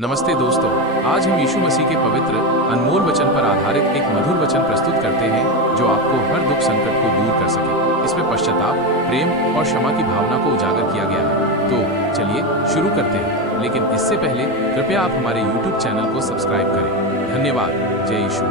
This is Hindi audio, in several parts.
नमस्ते दोस्तों, आज हम यीशु मसीह के पवित्र अनमोल वचन पर आधारित एक मधुर वचन प्रस्तुत करते हैं जो आपको हर दुख संकट को दूर कर सके। इसमें पश्चाताप, प्रेम और क्षमा की भावना को उजागर किया गया है। तो चलिए शुरू करते हैं, लेकिन इससे पहले कृपया आप हमारे YouTube चैनल को सब्सक्राइब करें। धन्यवाद। जय यीशु।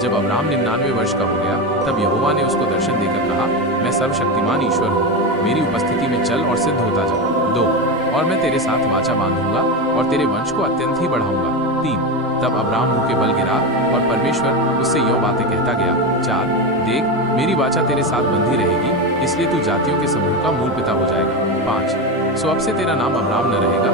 जब अब्राहम 99 वर्ष का हो गया, तब यहोवा ने उसको दर्शन देकर कहा, मैं सर्वशक्तिमान ईश्वर हूँ, मेरी उपस्थिति में चल और सिद्ध होता जा। 2 और मैं तेरे साथ वाचा बांधूंगा और तेरे वंश को अत्यंत ही बढ़ाऊंगा। 3 तब अब्राहम मुंह के बल गिरा और परमेश्वर उससे यो बातें कहता गया। 4 देख, मेरी वाचा तेरे साथ बंधी रहेगी, इसलिए तू जातियों के समूह का मूल पिता हो जाएगा। 5 सो अब से तेरा नाम अब्राहम न रहेगा,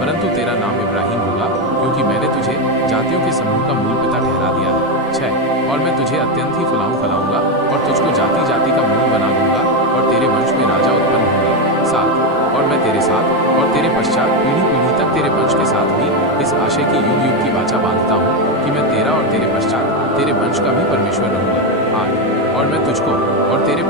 परंतु तेरा नाम इब्राहिम होगा, क्योंकि मैंने तुझे जातियों के समूह का मूल पिता ठहरा दिया है। 6 और मैं तुझे अत्यंत ही फैलाऊंगा और तुझको जाति जाति का मूल बना दूंगा और तेरे वंश में राजा उत्पन्न होंगे। 7 और मैं तेरे साथ और तेरे पश्चात पीढ़ी पीढ़ी तक तेरे वंश के साथ भी इस आशय की युग युग की वाचा बांधता हूँ कि मैं तेरा और तेरे पश्चात तेरे वंश का भी परमेश्वर रहूंगा। 8 और मैं तुझको और तेरे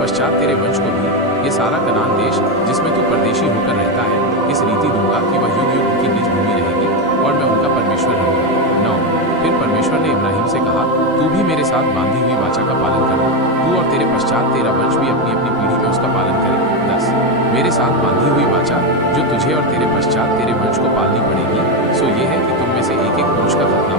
पश्चात तेरे वंश को भी ये सारा कनान देश जिसमें तू परदेशी होकर रहता है, इस रीति दूंगा कि वह युग युग की निज भूमि रहेगी और मैं उनका परमेश्वर रहूंगा। 9 फिर परमेश्वर ने इब्राहिम से कहा, तू भी मेरे साथ बांधी हुई वाचा का पालन करना, तू और तेरे पश्चात तेरा वंश भी अपनी अपनी पीढ़ी में उसका पालन करे। 10 मेरे साथ बांधी हुई वाचा जो तुझे और तेरे पश्चात तेरे वंश को पालनी पड़ेगी, सो ये है कि तुम में से एक एक पुरुष का खतना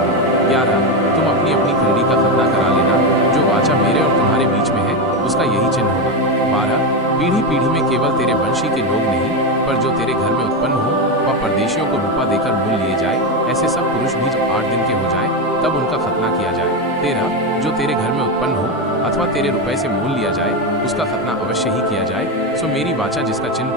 हो। 11 तुम अपनी अपनी खंडी का खतना करा लेना, जो वाचा मेरे और तुम्हारे बीच में है उसका यही चिन्ह होगा। 12 पीढ़ी पीढ़ी में केवल तेरे वंशी के लोग नहीं, पर जो तेरे घर में उत्पन्न हो वह परदेशियों को रूपा देकर मूल लिए जाए, ऐसे सब पुरुष भी जब 8 दिन के हो जाएं, तब उनका खतना किया जाए। 13 जो तेरे घर में उत्पन्न हो अथवा तेरे रुपए से मूल लिया जाए, उसका खतना अवश्य ही किया जाए, सो मेरी वाचा जिसका चिन्ह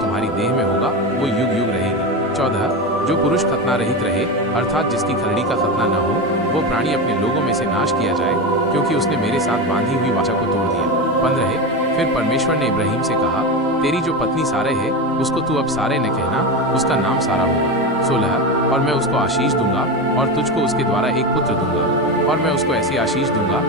तुम्हारी देह में होगा वो युग युग रहेगी। 14 जो पुरुष खतना रहित रहे, अर्थात जिसकी खरड़ी का खतना न हो, वो प्राणी अपने लोगों में से नाश किया जाए, क्योंकि उसने मेरे साथ बांधी हुई वाचा को तोड़ दिया। 15 फिर परमेश्वर ने इब्राहिम से कहा, तेरी जो पत्नी सारे है उसको तू अब सारे न कहना, उसका नाम सारा होगा। 16 और मैं उसको आशीष दूंगा और तुझको उसके द्वारा एक पुत्र दूंगा, और मैं उसको ऐसी आशीष दूंगा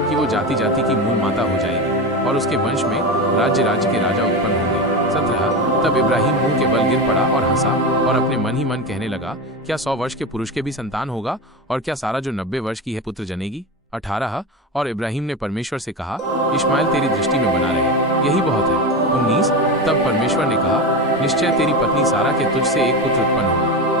कि वो जाति जाति की मूल माता हो जाएगी, और उसके वंश में राज्य राज्य के राजा उत्पन्न होंगे। 17 तब इब्राहिम मुंह के बल गिर पड़ा और हंसा और अपने मन ही मन कहने लगा, क्या 100 वर्ष के पुरुष के भी संतान होगा, और क्या सारा जो 90 वर्ष की है पुत्र जनेगी। 18 और इब्राहिम ने परमेश्वर से कहा, इश्माएल तेरी दृष्टि में बना रहे, यही बहुत है। 19 तब परमेश्वर ने कहा, निश्चय तेरी पत्नी सारा के तुझ से एक पुत्र उत्पन्न होगा,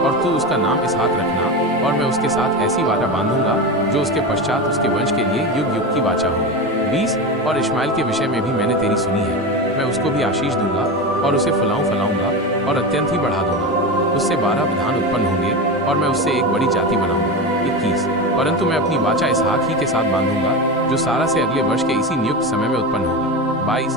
और तू उसका नाम इसहाक रखना, और मैं उसके साथ ऐसी वाचा बांधूंगा जो उसके पश्चात उसके वंश के लिए युग युग की वाचा होगी। 20 और इश्माएल के विषय में भी मैंने तेरी सुनी है, मैं उसको भी आशीष दूंगा और उसे फैलाऊंगा और अत्यंत ही बढ़ा दूंगा, उससे 12 प्रधान उत्पन्न होंगे और मैं उससे एक बड़ी जाति बनाऊंगा। 21 परंतु मैं अपनी वाचा इसहाक ही के साथ बांधूंगा, जो सारा से अगले वर्ष के इसी नियुक्त समय में उत्पन्न होगी। 22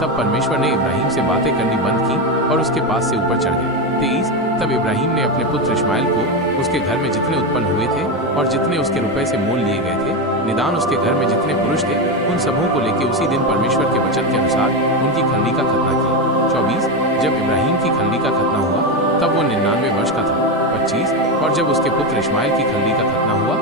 तब परमेश्वर ने इब्राहिम से बातें करनी बंद की और उसके पास से ऊपर चढ़ गए। 23 तब इब्राहिम ने अपने पुत्र इश्माएल को उसके घर में जितने उत्पन्न हुए थे और जितने उसके रुपए से मोल लिए गए थे, निदान उसके घर में जितने पुरुष थे, उन सबों को लेके उसी दिन परमेश्वर के वचन के अनुसार उनकी खंडी का खतना किया। 24 जब इब्राहिम की खंडी का खतना हुआ तब वो 99 वर्ष का था। 25 और जब उसके पुत्र इश्माएल की खंडी का खतना हुआ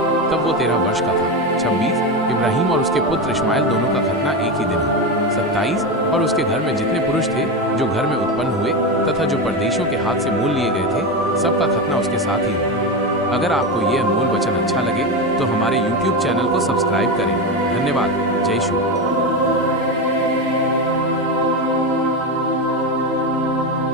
तब वो 13 वर्ष का था। 26 इब्राहिम और उसके पुत्र इश्माएल दोनों का खतना एक ही दिन हुआ। 27 और उसके घर में जितने पुरुष थे जो घर में उत्पन्न हुए तथा जो परदेशियों के हाथ से मोल लिए गए थे, सबका खतना उसके साथ ही हुआ। अगर आपको ये अनमोल वचन अच्छा लगे तो हमारे YouTube चैनल को सब्सक्राइब करें। धन्यवाद। जय यीशु।